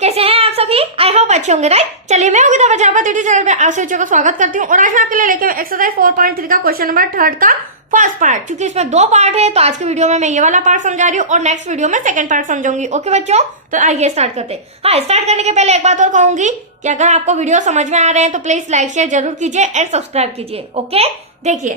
कैसे हैं आप सभी? आई होप अच्छे होंगे, राइट? चलिए, मैं योगिता प्रजापति यूट्यूब चैनल पे आप सभी का स्वागत करती हूँ और आज मैं आपके लिए लेके एक्सरसाइज 4.3 का क्वेश्चन नंबर 3 का फर्स्ट पार्ट। क्योंकि इसमें 2 पार्ट है तो आज के वीडियो में मैं ये वाला पार्ट समझा रही हूँ और नेक्स्ट वीडियो में सेकंड पार्ट समझाऊंगी। ओके बच्चों, तो आइए स्टार्ट करते हैं। हाँ, स्टार्ट करने के पहले एक बात और कहूंगी कि अगर आपको वीडियो समझ में आ रहे हैं तो प्लीज लाइक शेयर जरूर कीजिए एंड सब्सक्राइब कीजिए। ओके, देखिए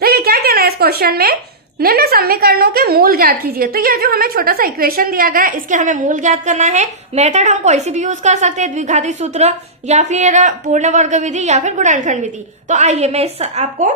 क्या कहना है इस क्वेश्चन में, निम्न समीकरणों के मूल ज्ञात कीजिए। तो ये जो हमें छोटा सा इक्वेशन दिया गया है इसके हमें मूल ज्ञात करना है। मेथड हम कोई सी भी यूज कर सकते हैं, द्विघाती सूत्र या फिर पूर्ण वर्ग विधि या फिर गुणनखंड विधि। तो आइए मैं आपको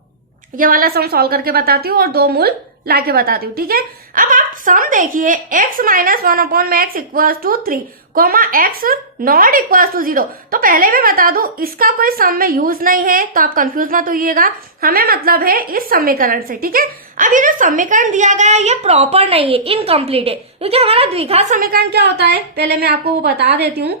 ये वाला सम सॉल्व करके बताती हूँ और 2 मूल लाके बताती हूँ, ठीक है। अब आप सम देखिए, x minus 1/x equal to 3 comma x not equal to 0। तो पहले मैं बता दूं इसका कोई सम में यूज नहीं है तो आप कंफ्यूज मत होइएगा, हमें मतलब है इस समीकरण से, ठीक है। अब ये जो समीकरण दिया गया है ये प्रॉपर नहीं है, इनकम्प्लीट है। क्योंकि हमारा द्विघात समीकरण क्या होता है पहले मैं आपको वो बता देती हूँ।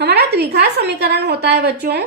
हमारा द्विघात समीकरण होता है बच्चों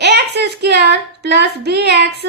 x square plus b x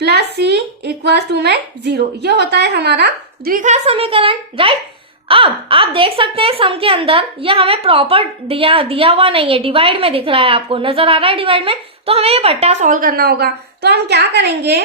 plus c equal to में 0। ये होता है हमारा द्विघात समीकरण, राइट। अब आप देख सकते हैं सम के अंदर ये हमें प्रॉपर दिया हुआ नहीं है, डिवाइड में दिख रहा है, आपको नजर आ रहा है डिवाइड में। तो हमें ये बट्टा सॉल्व करना होगा। तो हम क्या करेंगे,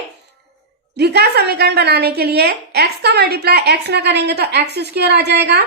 द्विघात समीकरण बनाने के लिए x का मल्टीप्लाई x में करेंगे तो एक्स स्क्वायर आ जाएगा,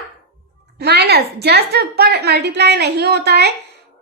माइनस जस्ट पर मल्टीप्लाई नहीं होता है,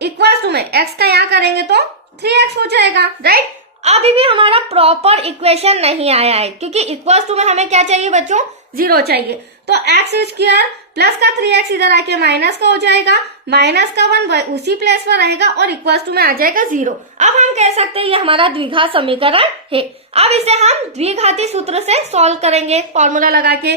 इक्वल टू में x का यहाँ करेंगे तो 3x हो जाएगा, राइट। अभी भी हमारा प्रॉपर इक्वेशन नहीं आया है क्योंकि इक्वल टू में हमें क्या चाहिए बच्चों, 0 चाहिए। तो एक्स स्क्वायर प्लस का 3x इधर आके माइनस का हो जाएगा, माइनस का 1 उसी प्लेस पर रहेगा और इक्वल टू में आ जाएगा 0। अब हम कह सकते हैं ये हमारा द्विघात समीकरण है। अब इसे हम द्विघाती सूत्र से सॉल्व करेंगे फॉर्मूला लगा के।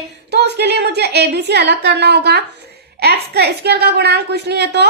तो उसके लिए मुझे एबीसी अलग करना होगा। एक्स का स्क्वायर का गुणांक कुछ नहीं है तो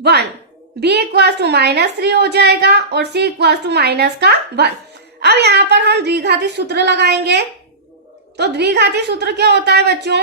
1, b इक्वल टू -3 हो जाएगा और c इक्वल टू माइनस का 1। अब यहाँ पर हम द्विघाती सूत्र लगाएंगे। तो द्विघाती सूत्र क्या होता है बच्चों,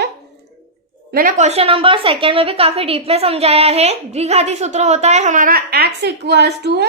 मैंने क्वेश्चन नंबर 2 में भी काफी डीप में समझाया है। द्विघाती सूत्र होता है हमारा x equal to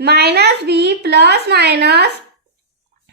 -b plus minus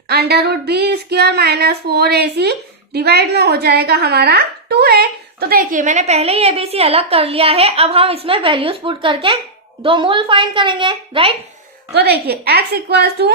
√b square minus 4ac divide में हो जाएगा हमारा 2a। तो देखिए मैंने पहले ही एबीसी अलग कर लिया है, अब हम इसमें वैल्यूज पुट करके 2 मूल फाइंड करेंगे, राइट। तो देखिए x इक्वल टू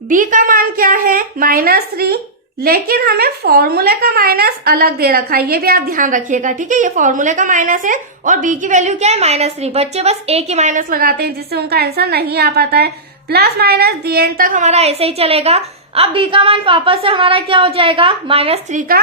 b का मान क्या है -3, लेकिन हमें फॉर्मूले का माइनस अलग दे रखा है, ये भी आप ध्यान रखिएगा, ठीक है। ये फॉर्मूले का माइनस है और b की वैल्यू क्या है -3। बच्चे बस a की माइनस लगाते हैं जिससे उनका आंसर नहीं आ पाता है। प्लस माइनस दी एंड तक हमारा ऐसे ही चलेगा। अब b का मान वापस से हमारा क्या हो जाएगा, -3 का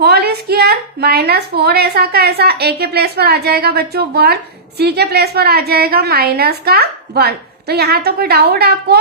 होल स्क्वायर -4 ऐसा का ऐसा, a के प्लेस पर आ जाएगा बच्चों 1, c के प्लेस पर आ जाएगा माइनस का 1। तो यहाँ तो कोई डाउट आपको,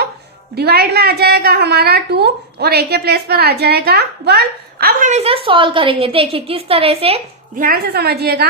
डिवाइड में आ जाएगा हमारा 2 और a के प्लेस पर आ जाएगा 1। अब हम इसे सॉल्व करेंगे, देखिए किस तरह से, ध्यान से समझिएगा।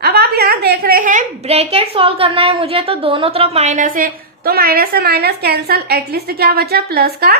अब आप यहाँ देख रहे हैं ब्रैकेट सॉल्व करना है मुझे, तो दोनों तरफ माइनस है तो माइनस से माइनस कैंसल, एटलीस्ट क्या बचा प्लस का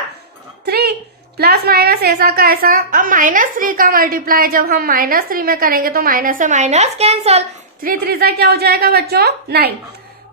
3, प्लस माइनस ऐसा का ऐसा। अब -3 का मल्टीप्लाई जब हम -3 में करेंगे तो माइनस से माइनस कैंसल, 3 3 से क्या हो जाएगा बच्चों 9,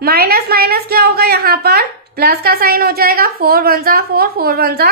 माइनस माइनस क्या होगा यहाँ पर प्लस का साइन हो जाएगा, 4 1 जा 4, 4 1 जा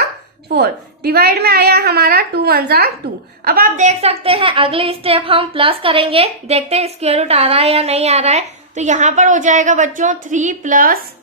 4, डिवाइड में आया हमारा 2 1 जा 2। अब आप देख सकते हैं अगले स्टेप हम प्लस करेंगे, देखते हैं स्क्वायर रूट आ रहा है या नहीं आ रहा है। तो यहाँ पर हो जाएगा बच्चों 3 plus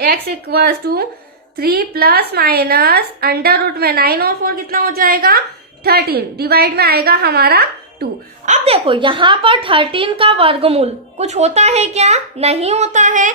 x equal to 3 plus minus √ में 9 और 4 कितना हो जाएगा 13, डिवाइड में आएगा हमारा 2। अब देखो यहाँ पर 13 का वर्गमूल कुछ होता है क्या, नहीं होता है,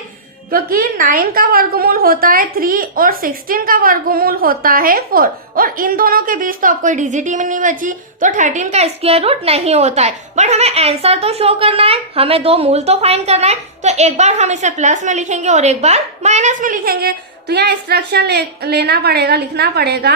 क्योंकि 9 का वर्गमूल होता है 3 और 16 का वर्गमूल होता है 4 और इन दोनों के बीच तो अब कोई डिजिट ही नहीं बची, तो 13 का स्क्वायर रूट नहीं होता है। बट हमें आंसर तो शो करना है, हमें 2 मूल तो फाइंड करना है। तो एक बार हम इसे प्लस में लिखेंगे और एक बार माइनस में लिखेंगे। तो यहाँ इंस्ट्रक्शन लेना पड़ेगा, लिखना पड़ेगा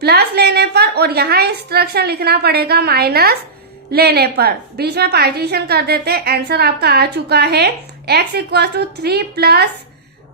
प्लस लेने पर और यहाँ इंस्ट्रक्शन लिखना पड़ेगा माइनस लेने पर। बीच में पार्टीशन कर देते, आंसर आपका आ चुका है x equal to 3 plus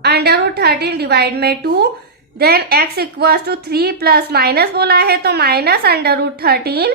√13 divide में 2, then x equal to 3 plus minus बोला है तो माइनस √13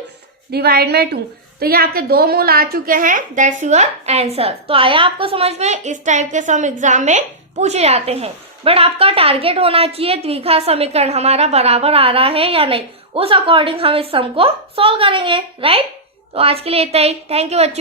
डिवाइड में 2। तो ये आपके 2 मूल आ चुके हैं, दैट्स योर आंसर। तो आया आपको समझ में, इस टाइप के सम एग्जाम में पूछे जाते हैं। बट आपका टारगेट होना चाहिए द्विघात समीकरण हमारा बराबर आ रहा है या नहीं, उस अकॉर्डिंग हम इस सम को सॉल्व करेंगे, राइट। तो आज के लिए इतना ही, थैंक यू बच्चों।